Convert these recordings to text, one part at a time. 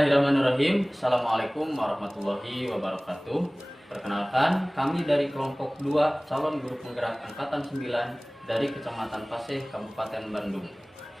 Bismillahirrahmanirrahim. Assalamualaikum warahmatullahi wabarakatuh. Perkenalkan, kami dari kelompok 2 calon guru penggerak angkatan 9 dari Kecamatan Paseh, Kabupaten Bandung.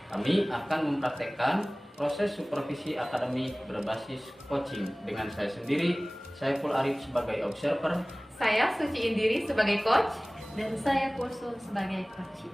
Kami akan mempraktekkan proses supervisi akademik berbasis coaching dengan saya sendiri, Saiful Arif sebagai observer, Saya Suci Indiri sebagai coach. Dan saya Kursul sebagai coach.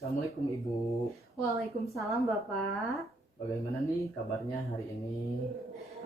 Assalamualaikum Ibu. Waalaikumsalam Bapak. Bagaimana nih kabarnya hari ini?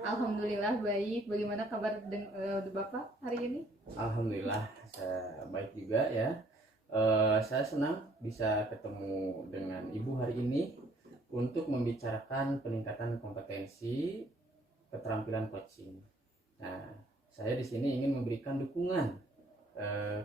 Alhamdulillah baik. Bagaimana kabar Bapak hari ini? Alhamdulillah saya baik juga ya. Saya senang bisa ketemu dengan Ibu hari ini untuk membicarakan peningkatan kompetensi keterampilan coaching. Nah, saya di sini ingin memberikan dukungan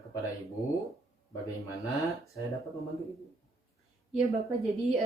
kepada Ibu, bagaimana saya dapat membantu Ibu. Ya Bapak, jadi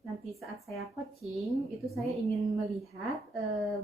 nanti saat saya coaching itu saya ingin melihat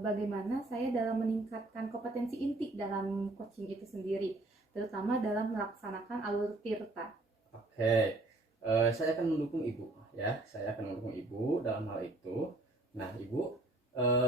bagaimana saya dalam meningkatkan kompetensi inti dalam coaching itu sendiri, terutama dalam melaksanakan alur tirta. Oke, saya akan mendukung Ibu ya. Saya akan mendukung Ibu dalam hal itu. Nah, Ibu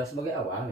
sebagai awal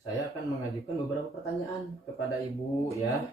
saya akan mengajukan beberapa pertanyaan kepada Ibu ya.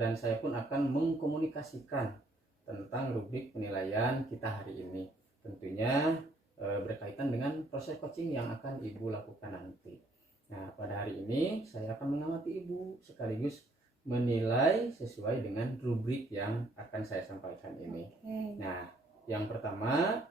Dan saya pun akan mengkomunikasikan tentang rubrik penilaian kita hari ini. Tentunya berkaitan dengan proses coaching yang akan Ibu lakukan nanti. Nah, pada hari ini saya akan mengamati Ibu sekaligus menilai sesuai dengan rubrik yang akan saya sampaikan ini. Nah, yang pertama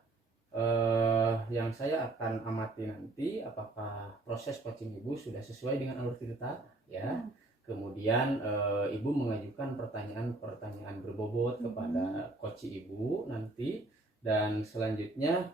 yang saya akan amati nanti apakah proses coaching Ibu sudah sesuai dengan alur cerita ya. Kemudian Ibu mengajukan pertanyaan-pertanyaan berbobot kepada coach Ibu nanti, dan selanjutnya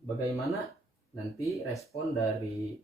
bagaimana nanti respon dari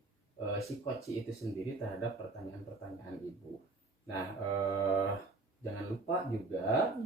si coach itu sendiri terhadap pertanyaan-pertanyaan Ibu. Nah, jangan lupa juga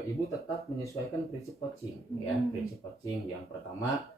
Ibu tetap menyesuaikan prinsip coaching ya. Prinsip coaching yang pertama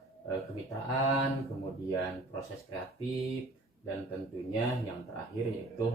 kemitraan, kemudian proses kreatif, dan tentunya yang terakhir yaitu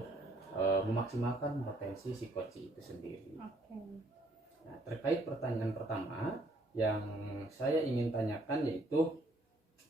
memaksimalkan potensi si coach itu sendiri. Nah, terkait pertanyaan pertama yang saya ingin tanyakan yaitu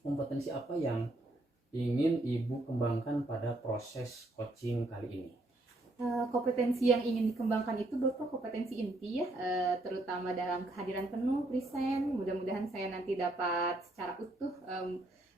kompetensi apa yang ingin Ibu kembangkan pada proses coaching kali ini? Kompetensi yang ingin dikembangkan itu Bapak kompetensi inti ya, terutama dalam kehadiran penuh, present. Mudah-mudahan saya nanti dapat secara utuh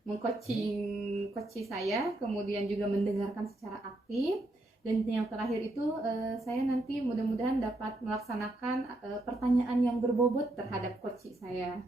mengcoaching saya, kemudian juga mendengarkan secara aktif, dan yang terakhir itu saya nanti mudah-mudahan dapat melaksanakan pertanyaan yang berbobot terhadap coach saya.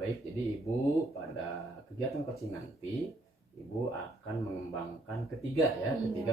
Baik, jadi Ibu pada kegiatan coaching nanti Ibu akan mengembangkan ketiga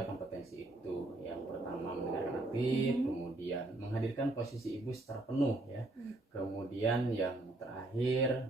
kompetensi itu. Yang pertama mendengarkan aktif, kemudian menghadirkan posisi Ibu secara penuh ya. Kemudian yang terakhir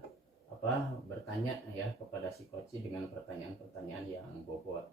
bertanya ya kepada si coach dengan pertanyaan-pertanyaan yang bobot.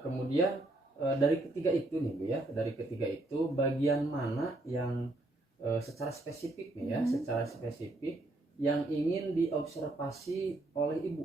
Kemudian dari ketiga itu nih Bu ya, dari ketiga itu bagian mana yang secara spesifik nih ya, secara spesifik yang ingin diobservasi oleh Ibu?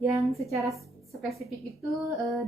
Yang secara spesifik itu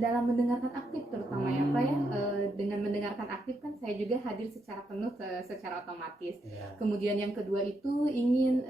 dalam mendengarkan aktif terutama ya Pak ya. Dengan mendengarkan aktif kan saya juga hadir secara penuh secara otomatis. Kemudian yang kedua itu ingin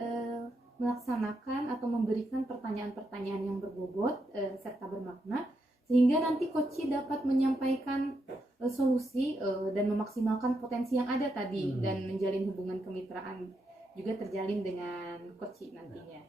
melaksanakan atau memberikan pertanyaan-pertanyaan yang berbobot serta bermakna, sehingga nanti coach dapat menyampaikan solusi dan memaksimalkan potensi yang ada tadi, dan menjalin hubungan kemitraan juga terjalin dengan coach nantinya.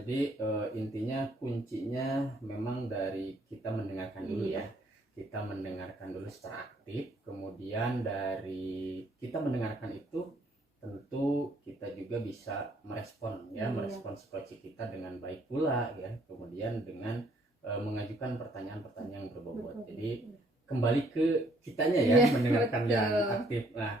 Jadi intinya kuncinya memang dari kita mendengarkan dulu ya. Kita mendengarkan dulu secara aktif, kemudian dari kita mendengarkan itu tentu kita juga bisa merespon ya, merespon coach kita dengan baik pula ya. Kemudian dengan mengajukan pertanyaan-pertanyaan yang berbobot. Jadi kembali ke kitanya ya, mendengarkan yang aktif. Nah,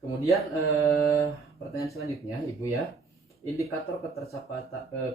kemudian pertanyaan selanjutnya Ibu ya, indikator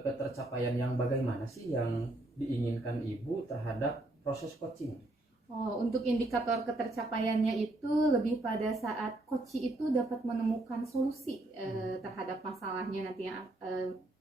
ketercapaian yang bagaimana sih yang diinginkan Ibu terhadap proses coaching? Untuk indikator ketercapaiannya itu lebih pada saat coach itu dapat menemukan solusi terhadap masalahnya nanti yang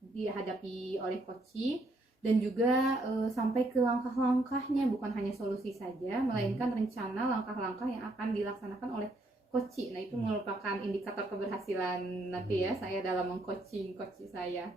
dihadapi oleh coach, dan juga sampai ke langkah-langkahnya, bukan hanya solusi saja, melainkan rencana langkah-langkah yang akan dilaksanakan oleh coach. Nah, itu merupakan indikator keberhasilan nanti ya saya dalam mengcoaching coach saya.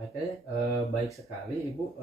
Oke, baik sekali Ibu.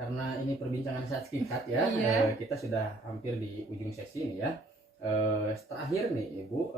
Karena ini perbincangan sangat singkat ya, kita sudah hampir di ujung sesi ini ya. Terakhir nih Ibu,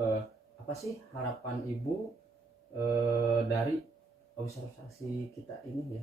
apa sih harapan Ibu dari observasi kita ini ya?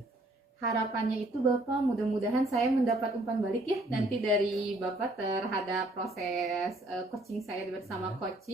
Harapannya itu Bapak, mudah-mudahan saya mendapat umpan balik ya nanti dari Bapak terhadap proses coaching saya bersama coach,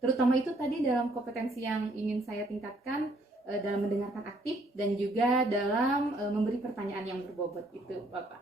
terutama itu tadi dalam kompetensi yang ingin saya tingkatkan, dalam mendengarkan aktif dan juga dalam memberi pertanyaan yang berbobot itu Bapak.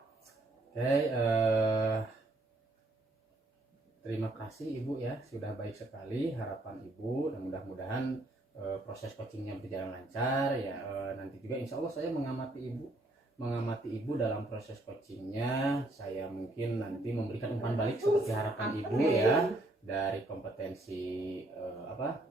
Oke, terima kasih Ibu ya, sudah baik sekali harapan Ibu, dan mudah-mudahan proses coachingnya berjalan lancar ya. Nanti juga insya Allah saya mengamati Ibu dalam proses coachingnya. Saya mungkin nanti memberikan umpan balik seperti harapan Ibu ya, dari kompetensi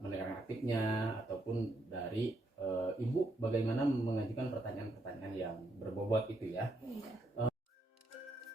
mendengarkan aktifnya, ataupun dari Ibu bagaimana mengajukan pertanyaan-pertanyaan yang berbobot itu ya.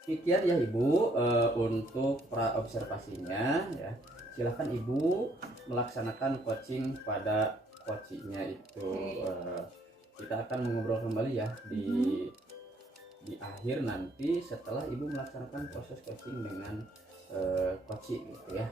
Demikian ya Ibu untuk pra observasinya ya. Silahkan Ibu melaksanakan coaching pada coachingnya itu. Kita akan mengobrol kembali ya di akhir nanti setelah Ibu melaksanakan proses coaching dengan coaching gitu ya.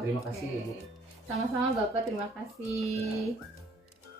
Terima kasih Ibu. Sama-sama Bapak, terima kasih.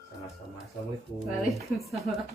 Sama-sama. Assalamualaikum. Waalaikumsalam.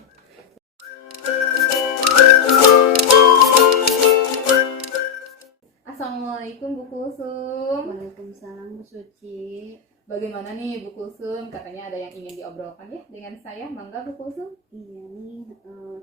Assalamualaikum Bu Kulsum. Waalaikumsalam Bu Suci. Bagaimana nih Bu Kulsum? Katanya ada yang ingin diobrolkan ya dengan saya. Mangga Bu Kulsum. Iya nih,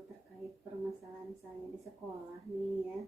terkait permasalahan saya di sekolah nih ya.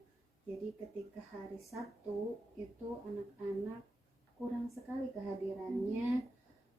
Jadi ketika hari Sabtu itu anak-anak kurang sekali kehadirannya,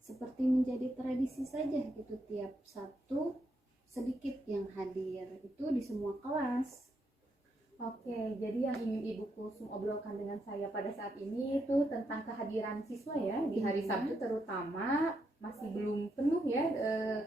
seperti menjadi tradisi saja gitu, tiap Sabtu sedikit yang hadir itu di semua kelas. Oke, jadi yang ingin Ibu Kulsum obrolkan dengan saya pada saat ini itu tentang kehadiran siswa ya di hari Sabtu, terutama masih belum penuh ya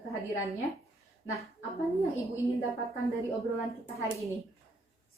kehadirannya. Nah, apa nih yang Ibu ingin dapatkan dari obrolan kita hari ini?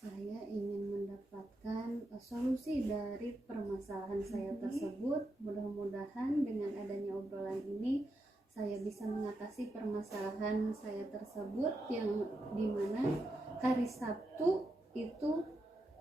Saya ingin mendapatkan solusi dari permasalahan saya tersebut. Mudah-mudahan dengan adanya obrolan ini saya bisa mengatasi permasalahan saya tersebut, yang dimana hari Sabtu itu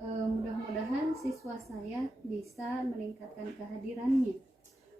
mudah-mudahan siswa saya bisa meningkatkan kehadirannya.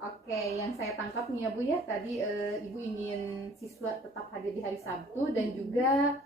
Oke, yang saya tangkap nih ya Bu ya, tadi Ibu ingin siswa tetap hadir di hari Sabtu, dan juga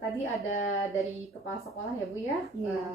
tadi ada dari kepala sekolah ya Bu ya,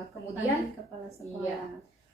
kemudian kepala sekolah. Iya.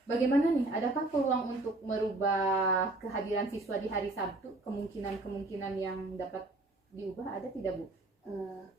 Bagaimana nih, adakah peluang untuk merubah kehadiran siswa di hari Sabtu? Kemungkinan yang dapat diubah ada tidak Bu?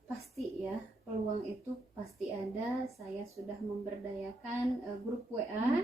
Pasti ya, peluang itu pasti ada. Saya sudah memberdayakan grup WA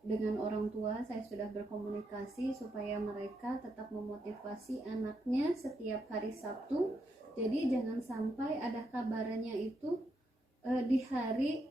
dengan orang tua. Saya sudah berkomunikasi supaya mereka tetap memotivasi anaknya setiap hari Sabtu. Jadi jangan sampai ada kabarnya itu di hari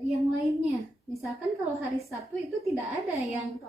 yang lainnya. Misalkan kalau hari Sabtu itu tidak ada yang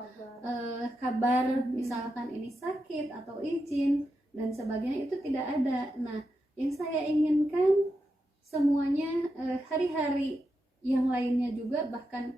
kabar misalkan ini sakit atau izin dan sebagainya, itu tidak ada. Nah, yang saya inginkan semuanya hari-hari yang lainnya juga, bahkan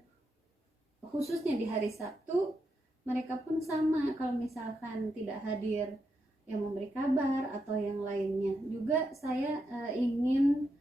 khususnya di hari Sabtu, mereka pun sama. Kalau misalkan tidak hadir yang memberi kabar atau yang lainnya, juga saya ingin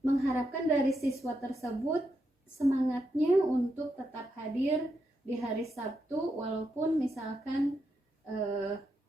mengharapkan dari siswa tersebut semangatnya untuk tetap hadir di hari Sabtu, walaupun misalkan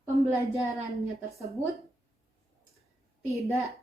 pembelajarannya tersebut tidak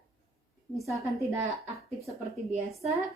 aktif seperti biasa.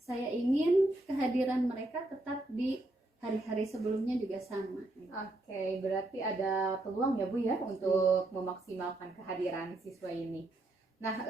Saya ingin kehadiran mereka tetap di hari-hari sebelumnya juga sama. Oke, berarti ada peluang ya Bu ya untuk memaksimalkan kehadiran siswa ini. Nah,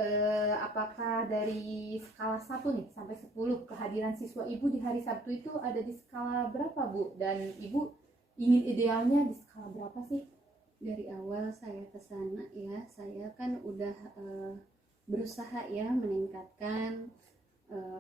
apakah dari skala 1 nih sampai 10 kehadiran siswa Ibu di hari Sabtu itu ada di skala berapa Bu? Dan Ibu ingin idealnya di skala berapa sih? Dari awal saya ke sana ya, saya kan udah berusaha ya meningkatkan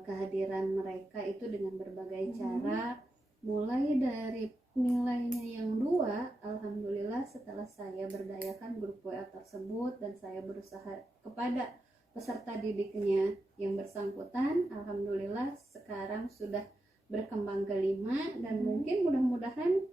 kehadiran mereka itu dengan berbagai cara, mulai dari nilainya yang 2. Alhamdulillah setelah saya berdayakan grup WA tersebut dan saya berusaha kepada peserta didiknya yang bersangkutan alhamdulillah sekarang sudah berkembang ke 5 dan mungkin mudah-mudahan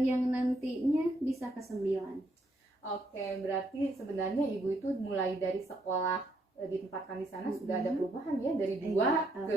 yang nantinya bisa ke 9. Oke, berarti sebenarnya ibu itu mulai dari sekolah ditempatkan di sana sudah ada perubahan ya, dari 2 ke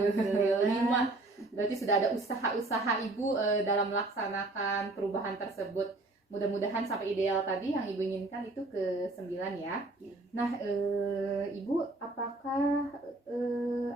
5. Berarti sudah ada usaha-usaha ibu dalam melaksanakan perubahan tersebut. Mudah-mudahan sampai ideal tadi yang ibu inginkan itu ke 9 ya. Nah, ibu apakah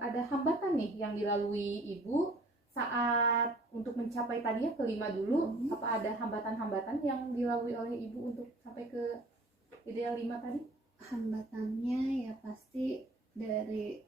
ada hambatan nih yang dilalui ibu saat untuk mencapai tadi ya ke 5 dulu? Apa ada hambatan-hambatan yang dilalui oleh ibu untuk sampai ke ideal 5 tadi? Hambatannya ya pasti dari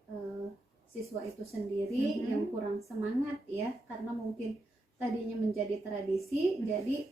siswa itu sendiri yang kurang semangat ya, karena mungkin tadinya menjadi tradisi, jadi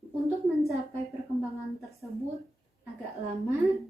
untuk mencapai perkembangan tersebut agak lama,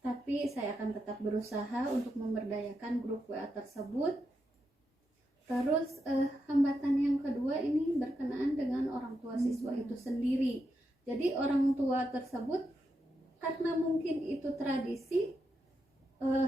tapi saya akan tetap berusaha untuk memberdayakan grup WA tersebut. Terus hambatan yang kedua ini berkenaan dengan orang tua siswa itu sendiri. Jadi orang tua tersebut karena mungkin itu tradisi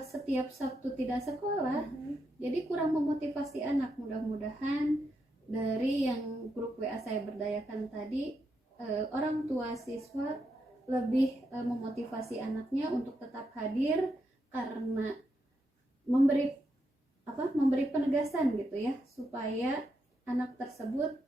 setiap Sabtu tidak sekolah, jadi kurang memotivasi anak. Mudah-mudahan dari yang grup WA saya berdayakan tadi, orang tua siswa lebih memotivasi anaknya untuk tetap hadir, karena memberi penegasan gitu ya, supaya anak tersebut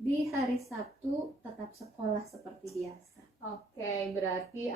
di hari Sabtu tetap sekolah seperti biasa. Oke, berarti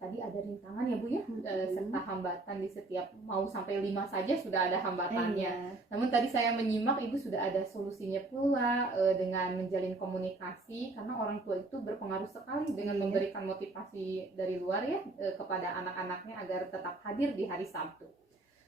tadi ada rintangan ya Bu ya, serta hambatan di setiap mau sampai 5 saja sudah ada hambatannya. Namun tadi saya menyimak Ibu sudah ada solusinya pula dengan menjalin komunikasi, karena orang tua itu berpengaruh sekali dengan memberikan motivasi dari luar ya kepada anak-anaknya agar tetap hadir di hari Sabtu.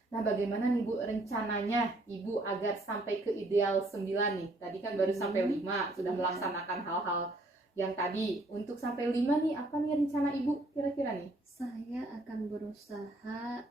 Nah, bagaimana nih Bu rencananya Ibu agar sampai ke ideal 9 nih? Tadi kan baru sampai 5, sudah melaksanakan hal-hal yang tadi. Untuk sampai 5 nih, apa nih rencana Ibu kira-kira nih? Saya akan berusaha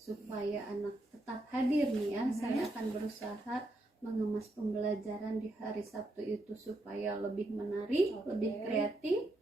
supaya anak tetap hadir nih ya. Saya akan berusaha mengemas pembelajaran di hari Sabtu itu supaya lebih menarik, lebih kreatif.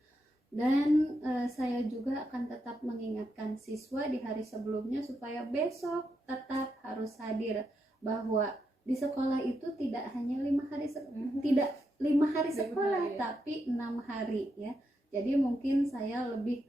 Dan saya juga akan tetap mengingatkan siswa di hari sebelumnya supaya besok tetap harus hadir, bahwa di sekolah itu tidak hanya 5 hari tidak 5 hari sekolah, tapi 6 hari ya. Jadi mungkin saya lebih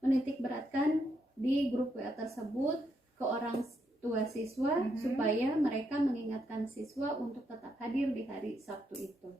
menitik beratkan di grup WA tersebut ke orang tua siswa supaya mereka mengingatkan siswa untuk tetap hadir di hari Sabtu itu.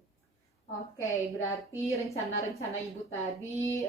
Oke, berarti rencana-rencana Ibu tadi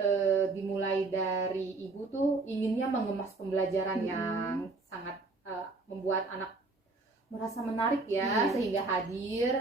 dimulai dari Ibu tuh inginnya mengemas pembelajaran yang sangat membuat anak merasa menarik ya, sehingga hadir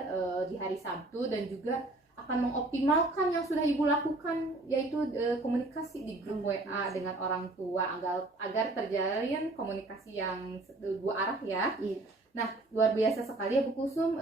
di hari Sabtu, dan juga akan mengoptimalkan yang sudah Ibu lakukan, yaitu komunikasi di grup WA dengan orang tua agar terjalin komunikasi yang 2 arah ya. Nah, luar biasa sekali ya Bu Kusum,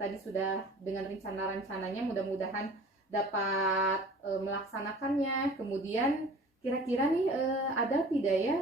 tadi sudah dengan rencana-rencananya, mudah-mudahan dapat melaksanakannya. Kemudian kira-kira nih ada tidak ya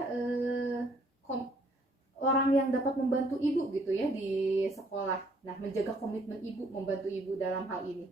orang yang dapat membantu Ibu gitu ya di sekolah. Nah, menjaga komitmen Ibu, membantu Ibu dalam hal ini.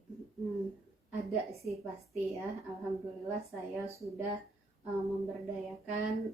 Ada sih pasti ya. Alhamdulillah saya sudah memberdayakan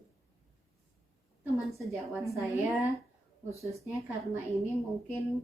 teman sejawat saya, khususnya karena ini mungkin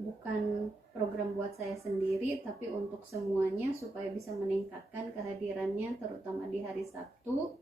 bukan program buat saya sendiri, tapi untuk semuanya supaya bisa meningkatkan kehadirannya terutama di hari Sabtu.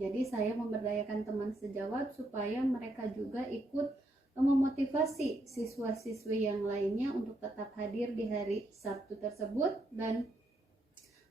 Jadi saya memberdayakan teman sejawat supaya mereka juga ikut memotivasi siswa-siswi yang lainnya untuk tetap hadir di hari Sabtu tersebut. Dan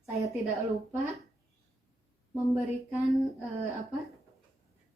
saya tidak lupa memberikan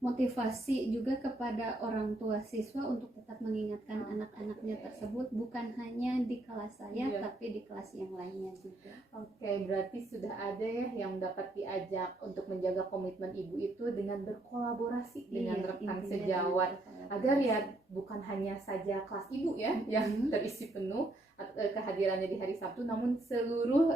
motivasi juga kepada orang tua siswa untuk tetap mengingatkan anak-anaknya tersebut, bukan hanya di kelas saya tapi di kelas yang lainnya juga. Oke, berarti sudah ada ya yang dapat diajak untuk menjaga komitmen Ibu itu dengan berkolaborasi dengan rekan sejawat, agar ya bukan hanya saja kelas Ibu ya yang terisi penuh kehadirannya di hari Sabtu, namun seluruh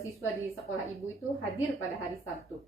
siswa di sekolah Ibu itu hadir pada hari Sabtu.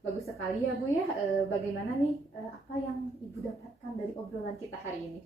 Bagus sekali ya Bu ya. Bagaimana nih apa yang Ibu dapatkan dari obrolan kita hari ini?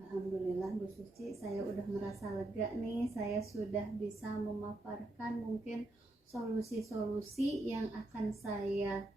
Alhamdulillah Bu Suci, saya udah merasa lega nih. Saya sudah bisa memaparkan mungkin solusi-solusi yang akan saya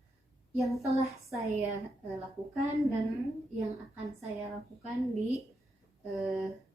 yang telah saya lakukan dan yang akan saya lakukan di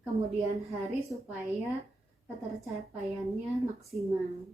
kemudian hari supaya ketercapaiannya maksimal.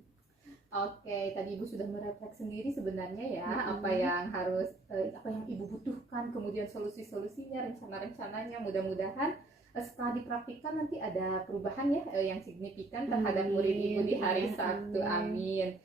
Oke, tadi Ibu sudah merefleks sendiri sebenarnya ya, apa yang harus, apa yang Ibu butuhkan, kemudian solusi-solusinya, rencana-rencananya. Mudah-mudahan setelah dipraktikkan nanti ada perubahan ya yang signifikan terhadap murid Ibu di hari Sabtu. Amin.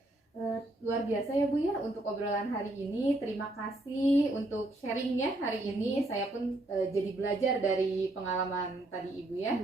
Luar biasa ya Bu ya untuk obrolan hari ini. Terima kasih untuk sharingnya hari ini. Saya pun jadi belajar dari pengalaman tadi Ibu ya.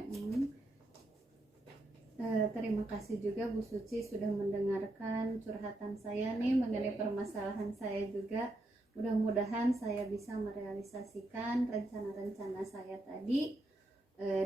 Terima kasih juga Bu Suci sudah mendengarkan curhatan saya nih mengenai permasalahan saya juga. Mudah-mudahan saya bisa merealisasikan rencana-rencana saya tadi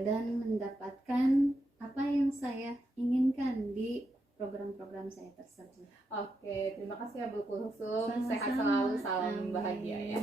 dan mendapatkan apa yang saya inginkan di program-program saya tersebut. Oke, terima kasih ya Bu Kulsum. Sama-sama. Sehat selalu, salam bahagia ya.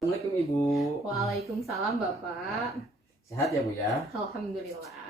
Assalamualaikum Ibu. Waalaikumsalam Bapak. Sehat ya Bu ya? Alhamdulillah.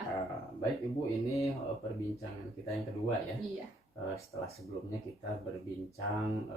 Baik Ibu, ini perbincangan kita yang kedua ya. Iya. Setelah sebelumnya kita berbincang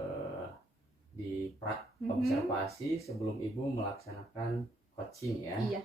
di observasi sebelum Ibu melaksanakan coaching ya. Iya.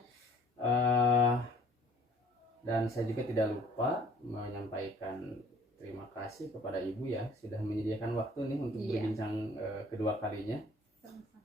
Dan saya juga tidak lupa menyampaikan terima kasih kepada Ibu ya sudah menyediakan waktu nih untuk berbincang kedua kalinya.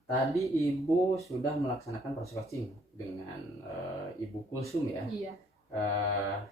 Tadi Ibu sudah melaksanakan proses coaching dengan Ibu Kulsum ya. Iya.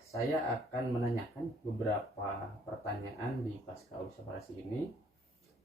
Saya akan menanyakan beberapa pertanyaan di pasca observasi ini.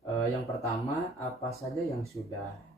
Yang pertama, apa saja yang sudah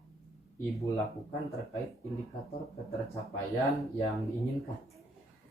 Ibu lakukan terkait indikator ketercapaian yang diinginkan?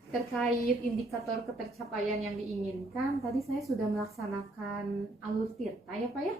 Terkait indikator ketercapaian yang diinginkan, tadi saya sudah melaksanakan alur tirta ya Pak ya,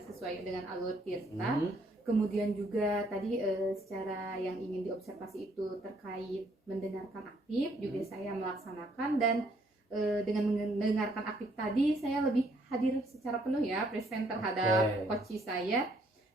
sesuai dengan alur tirta. Kemudian juga tadi secara yang ingin diobservasi itu terkait mendengarkan aktif juga saya melaksanakan, dan dengan mendengarkan aktif tadi saya lebih hadir secara penuh ya, present terhadap coach saya,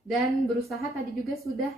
dan berusaha tadi juga sudah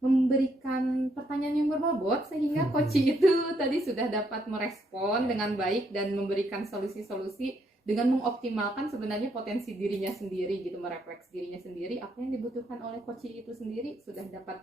memberikan pertanyaan yang berbobot sehingga coach itu tadi sudah dapat merespon dengan baik dan memberikan solusi-solusi dengan mengoptimalkan sebenarnya potensi dirinya sendiri gitu, merefleks dirinya sendiri, apa yang dibutuhkan oleh coach itu sendiri sudah dapat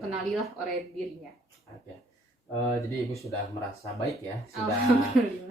kenalilah oleh dirinya. Oke. Jadi Ibu sudah merasa baik ya,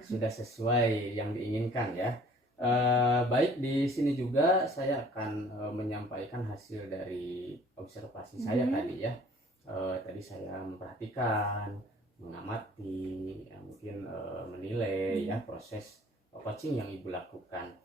sudah sesuai yang diinginkan ya. Baik, di sini juga saya akan menyampaikan hasil dari observasi saya tadi ya. Tadi saya memperhatikan, mengamati, mungkin menilai ya proses coaching yang Ibu lakukan.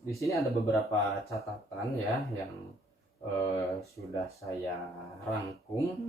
Di sini ada beberapa catatan ya yang sudah saya rangkum.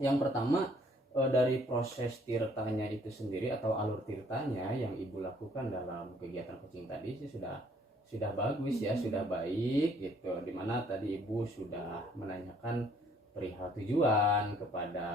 Yang pertama, dari proses tirtanya itu sendiri atau alur tirtanya yang Ibu lakukan dalam kegiatan coaching tadi sih sudah bagus ya, sudah baik gitu. Dimana tadi Ibu sudah menanyakan perihal tujuan kepada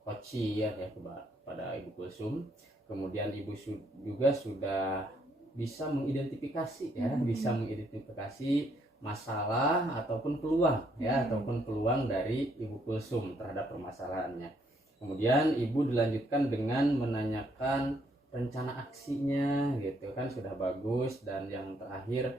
coach ya kepada Ibu Kulsum. Kemudian Ibu juga sudah bisa mengidentifikasi ya, bisa mengidentifikasi masalah ataupun peluang ya, ataupun peluang dari Ibu Kulsum terhadap permasalahannya. Kemudian Ibu dilanjutkan dengan menanyakan rencana aksinya gitu kan, sudah bagus. Dan yang terakhir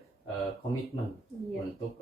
komitmen untuk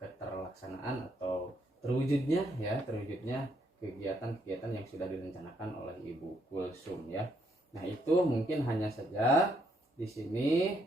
keterlaksanaan atau terwujudnya kegiatan-kegiatan yang sudah direncanakan oleh Ibu Kulsum ya. Nah, itu mungkin hanya saja di sini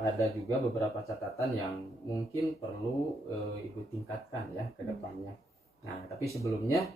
ada juga beberapa catatan yang mungkin perlu Ibu tingkatkan ya ke depannya. Nah, tapi sebelumnya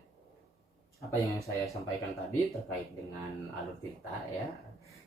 apa yang saya sampaikan tadi terkait dengan alur tirta ya,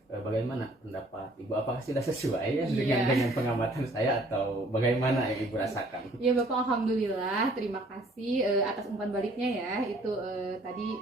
bagaimana pendapat Ibu? Apakah sudah sesuai ya dengan pengamatan saya atau bagaimana yang Ibu rasakan? Ya Bapak, alhamdulillah, terima kasih atas umpan baliknya ya. Itu tadi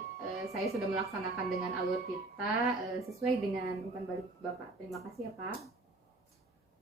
saya sudah melaksanakan dengan alur tirta sesuai dengan umpan balik Bapak. Terima kasih ya Pak.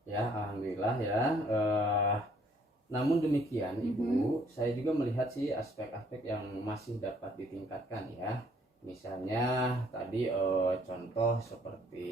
Ya, alhamdulillah ya. Namun demikian Ibu, saya juga melihat sih aspek-aspek yang masih dapat ditingkatkan ya. Misalnya tadi contoh seperti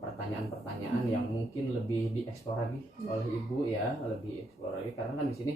pertanyaan-pertanyaan yang mungkin lebih dieksplor lagi oleh Ibu ya, lebih eksplor lagi, karena kan di sini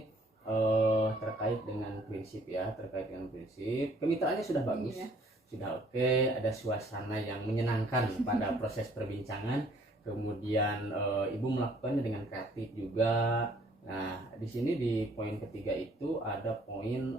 terkait dengan prinsip ya, terkait dengan prinsip kemitraannya sudah bagus. sudah oke, ada suasana yang menyenangkan pada proses perbincangan. Kemudian ibu melakukannya dengan kreatif juga. Nah, di sini di poin ketiga itu ada poin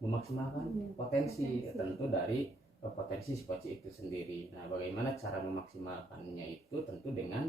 memaksimalkan potensi, tentu dari potensi si coach itu sendiri. Nah, bagaimana cara memaksimalkannya itu tentu dengan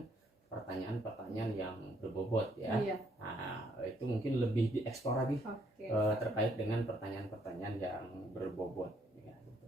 pertanyaan-pertanyaan yang berbobot ya. Iya. Nah, itu mungkin lebih dieksplor lagi Oke. terkait dengan pertanyaan-pertanyaan yang berbobot. Ya, gitu.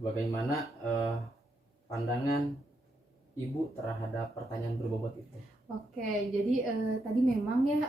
Bagaimana pandangan ibu terhadap pertanyaan berbobot itu? Oke, jadi tadi memang ya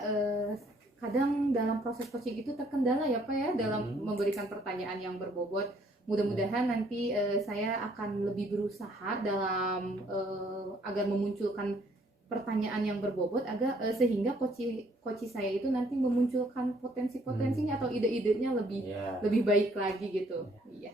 kadang dalam proses coaching itu terkendala ya Pak ya dalam memberikan pertanyaan yang berbobot. Mudah-mudahan nanti saya akan lebih berusaha dalam agar memunculkan pertanyaan yang berbobot agar sehingga coach saya itu nanti memunculkan potensi-potensinya atau ide-idenya lebih baik lagi gitu. Iya.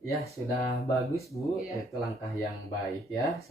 Ya, sudah bagus Bu. Iya. Itu langkah yang baik ya.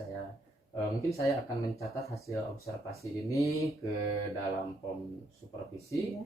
Mungkin saya akan mencatat hasil observasi ini ke dalam form supervisi. Iya.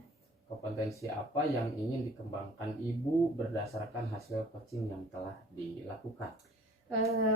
Kompetensi apa yang ingin dikembangkan Ibu berdasarkan hasil coaching yang telah dilakukan?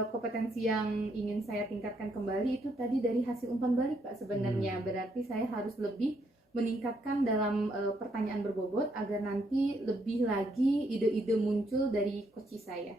Kompetensi yang ingin saya tingkatkan kembali itu tadi dari hasil umpan balik Pak sebenarnya. Berarti saya harus lebih meningkatkan dalam pertanyaan berbobot agar nanti lebih lagi ide-ide muncul dari coach saya.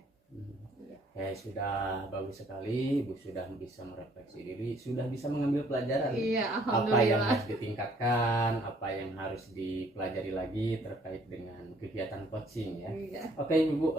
Sudah bagus sekali, Ibu sudah bisa merefleksi diri, sudah bisa mengambil pelajaran. Iya, Apa yang harus ditingkatkan, apa yang harus dipelajari lagi terkait dengan kegiatan coaching ya. Iya. Oke Ibu,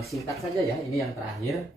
singkat saja ya, ini yang terakhir.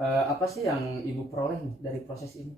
Apa sih yang Ibu peroleh dari proses ini?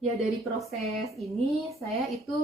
Ya, dari proses ini saya itu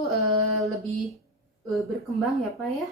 lebih berkembang ya Pak ya,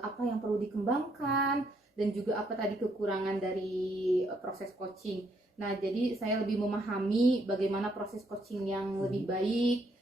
apa yang perlu dikembangkan dan juga apa tadi kekurangan dari proses coaching. Nah, jadi saya lebih memahami bagaimana proses coaching yang lebih baik,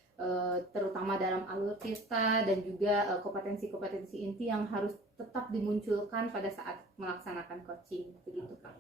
terutama dalam alutsista dan juga kompetensi-kompetensi inti yang harus tetap dimunculkan pada saat melaksanakan coaching. Begitu Pak.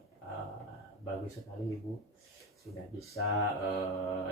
Bagus sekali Ibu, sudah bisa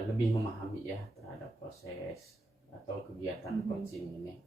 lebih memahami ya terhadap proses atau kegiatan coaching ini.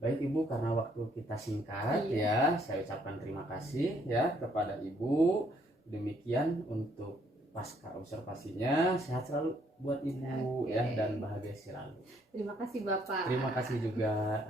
Baik Ibu, karena waktu kita singkat ya, saya ucapkan terima kasih ya kepada Ibu. Demikian untuk pasca observasinya, sehat selalu buat Ibu ya, dan bahagia selalu. Terima kasih Bapak. Terima kasih juga.